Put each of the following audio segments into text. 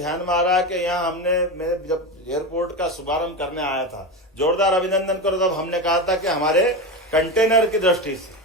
ध्यान में आ रहा है कि यहाँ मैं जब एयरपोर्ट का शुभारंभ करने आया था, जोरदार अभिनंदन करो, तब हमने कहा था कि हमारे कंटेनर की दृष्टि से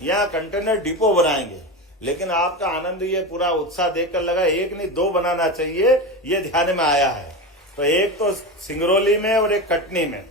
यहाँ कंटेनर डिपो बनाएंगे। लेकिन आपका आनंद, ये पूरा उत्साह देखकर लगा एक नहीं दो बनाना चाहिए, ये ध्यान में आया है। तो एक तो सिंगरौली में और एक कटनी में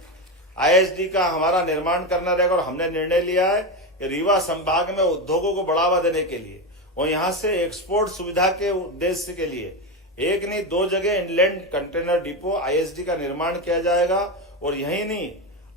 आईएसडी का हमारा निर्माण करना रहेगा। और हमने निर्णय लिया है कि रीवा संभाग में उद्योगों को बढ़ावा देने के लिए और यहाँ से एक्सपोर्ट सुविधा के उद्देश्य के लिए एक नहीं दो जगह इनलैंड कंटेनर डिपो आईएसडी का निर्माण किया जाएगा। और यही नहीं,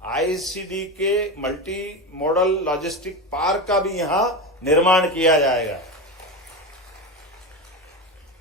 आईसीडी के मल्टी मॉडल लॉजिस्टिक पार्क का भी यहाँ निर्माण किया जाएगा।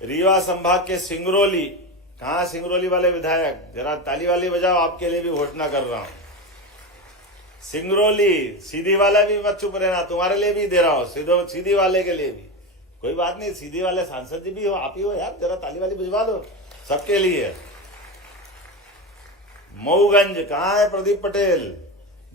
रीवा संभाग के सिंगरौली, कहाँ सिंगरौली वाले विधायक, जरा ताली वाली बजाओ, आपके लिए भी घोषणा कर रहा हूं। सिंगरौली सीधी वाला भी मत चुप रहना, तुम्हारे लिए भी दे रहा हूं, सीधी वाले के लिए भी। कोई बात नहीं, सीधी वाले सांसद जी भी हो, आप ही हो यार, जरा ताली वाली भिजवा दो सबके लिए। मऊगंज, कहाँ है प्रदीप पटेल,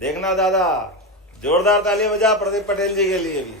देखना दादा, जोरदार ताली बजा प्रदीप पटेल जी के लिए भी।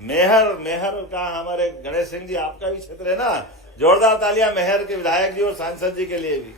मेहर का हमारे गणेश सिंह जी, आपका भी क्षेत्र है ना, जोरदार तालियां मेहर के विधायक जी और सांसद जी के लिए भी।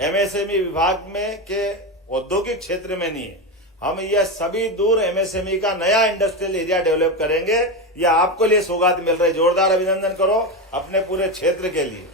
एमएसएमई विभाग में के औद्योगिक क्षेत्र में नहीं है, हम यह सभी दूर एमएसएमई का नया इंडस्ट्रियल एरिया डेवलप करेंगे। यह आपको लिए सौगात मिल रही, जोरदार अभिनंदन करो अपने पूरे क्षेत्र के लिए।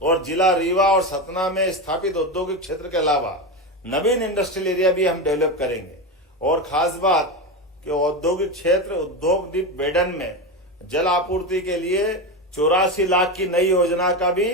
और जिला रीवा और सतना में स्थापित औद्योगिक क्षेत्र के अलावा नवीन इंडस्ट्रियल एरिया भी हम डेवलप करेंगे। और खास बात कि औद्योगिक क्षेत्र उद्योग दीप बेडन में जल आपूर्ति के लिए 84 लाख की नई योजना का भी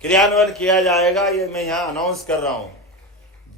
क्रियान्वयन किया जाएगा। ये मैं यहाँ अनाउंस कर रहा हूँ।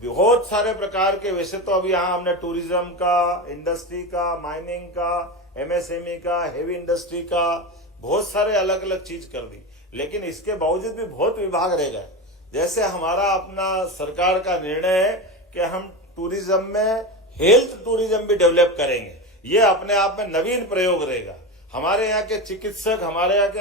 बहुत सारे प्रकार के, वैसे तो अभी यहाँ हमने टूरिज्म का, इंडस्ट्री का, माइनिंग का, एमएसएमई का, हेवी इंडस्ट्री का, बहुत सारे अलग अलग चीज कर दी। लेकिन इसके बावजूद भी बहुत विभाग रह गए। जैसे हमारा अपना सरकार का निर्णय है कि हम टूरिज्म में हेल्थ टूरिज्म भी डेवलप करेंगे। ये अपने आप में नवीन प्रयोग रहेगा। हमारे यहाँ के चिकित्सक, हमारे यहाँ के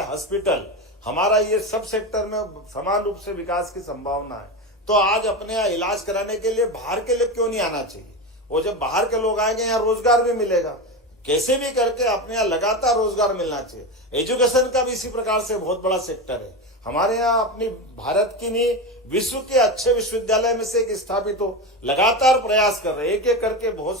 हॉस्पिटल, हमारा ये सब सेक्टर में समान रूप से विकास की संभावना है। तो आज अपने यहाँ इलाज कराने के लिए बाहर के लोग क्यों नहीं आना चाहिए? और जब बाहर के लोग आएंगे यहाँ रोजगार भी मिलेगा। कैसे भी करके अपने यहाँ लगातार रोजगार मिलना चाहिए। एजुकेशन का भी इसी प्रकार से बहुत बड़ा सेक्टर है। हमारे यहाँ अपनी भारत की नहीं, विश्व के अच्छे विश्वविद्यालय में से एक स्थापित हो, लगातार प्रयास कर रहे हैं, एक एक करके बहुत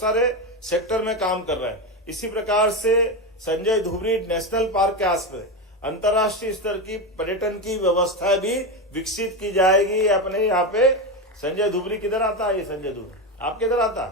सारे सेक्टर में काम कर रहे हैं। इसी प्रकार से संजय धुबरी नेशनल पार्क के आसपास अंतर्राष्ट्रीय स्तर की पर्यटन की व्यवस्था भी विकसित की जाएगी। अपने यहाँ पे संजय धुबरी किधर आता है? ये संजय धुबरी आप किधर आता?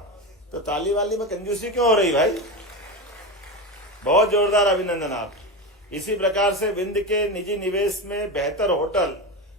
तो ताली वाली में कंजूसी क्यों हो रही भाई? बहुत जोरदार अभिनंदन आप। इसी प्रकार से विंध्य के निजी निवेश में बेहतर होटल,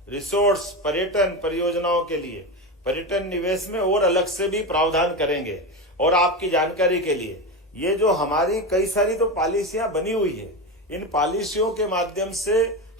रिसोर्ट्स, पर्यटन परियोजनाओं के लिए पर्यटन निवेश में और अलग से भी प्रावधान करेंगे। और आपकी जानकारी के लिए, ये जो हमारी कई सारी तो पॉलिसियां बनी हुई है, इन पॉलिसियों के माध्यम से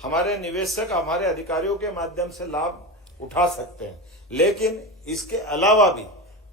हमारे निवेशक, हमारे अधिकारियों के माध्यम से लाभ उठा सकते हैं। लेकिन इसके अलावा भी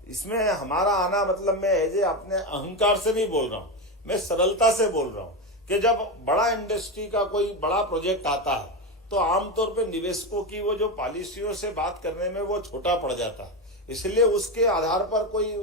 इसमें हमारा आना, मतलब मैं एज अपने अहंकार से नहीं बोल रहा हूं, मैं सरलता से बोल रहा हूं कि जब बड़ा इंडस्ट्री का कोई बड़ा प्रोजेक्ट आता है तो आमतौर पे निवेशकों की वो जो पॉलिसियों से बात करने में वो छोटा पड़ जाता है। इसलिए उसके आधार पर कोई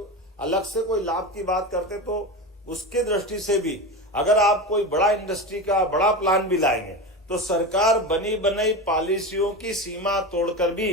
अलग से कोई लाभ की बात करते, तो उसके दृष्टि से भी अगर आप कोई बड़ा इंडस्ट्री का बड़ा प्लान भी लाएंगे तो सरकार बनी बनाई पॉलिसियों की सीमा तोड़कर भी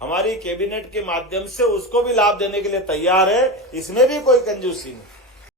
हमारी कैबिनेट के माध्यम से उसको भी लाभ देने के लिए तैयार है। इसमें भी कोई कंजूसी नहीं।